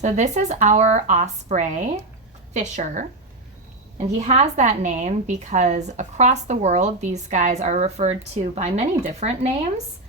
So this is our osprey fisher, and he has that name because across the world these guys are referred to by many different names,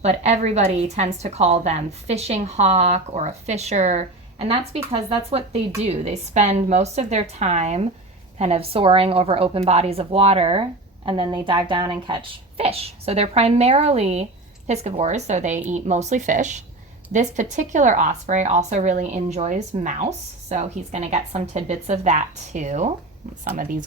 but everybody tends to call them fishing hawk or a fisher, and that's because that's what they do. They spend most of their time kind of soaring over open bodies of water, and then they dive down and catch fish. So they're primarily piscivores, so they eat mostly fish. This particular osprey also really enjoys mouse, so he's going to get some tidbits of that too. Some of these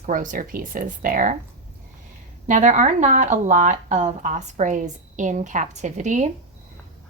grosser pieces there. Now there are not a lot of ospreys in captivity,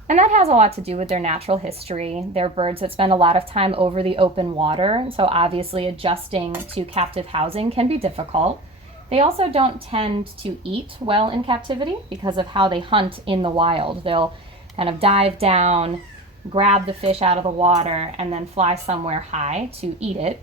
and that has a lot to do with their natural history. They're birds that spend a lot of time over the open water, so obviously adjusting to captive housing can be difficult. They also don't tend to eat well in captivity because of how they hunt in the wild. They'll kind of dive down, grab the fish out of the water, and then fly somewhere high to eat it.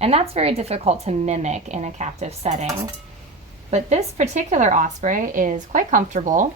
And that's very difficult to mimic in a captive setting. But this particular osprey is quite comfortable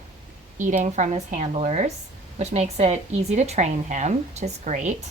eating from his handlers, which makes it easy to train him, which is great.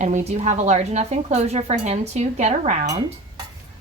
And we do have a large enough enclosure for him to get around.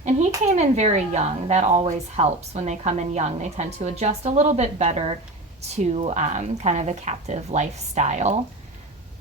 And he came in very young. That always helps when they come in young. They tend to adjust a little bit better to kind of a captive lifestyle.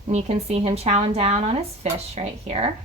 And you can see him chowing down on his fish right here.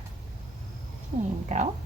There you go.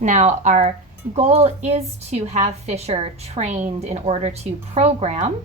Now our goal is to have Fisher trained in order to program,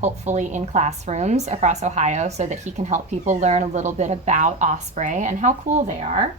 hopefully in classrooms across Ohio, so that he can help people learn a little bit about osprey and how cool they are,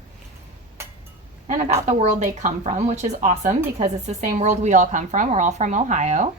and about the world they come from, which is awesome because it's the same world we all come from. We're all from Ohio,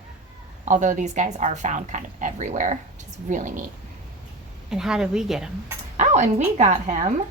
although these guys are found kind of everywhere, which is really neat. And how did we get him? Oh, and we got him.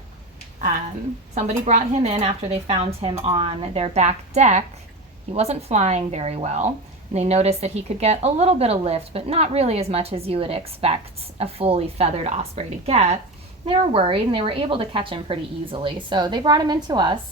Somebody brought him in after they found him on their back deck. He wasn't flying very well, and they noticed that he could get a little bit of lift, but not really as much as you would expect a fully feathered osprey to get. They were worried, and they were able to catch him pretty easily, so they brought him into us.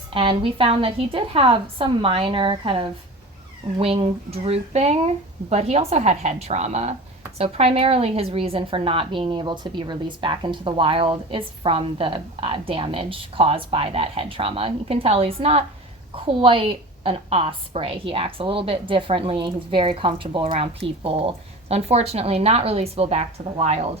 And we found that he did have some minor kind of wing drooping, but he also had head trauma. So primarily his reason for not being able to be released back into the wild is from the damage caused by that head trauma. You can tell he's not quite an osprey. He acts a little bit differently. He's very comfortable around people. So unfortunately not releasable back to the wild,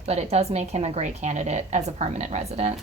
but it does make him a great candidate as a permanent resident.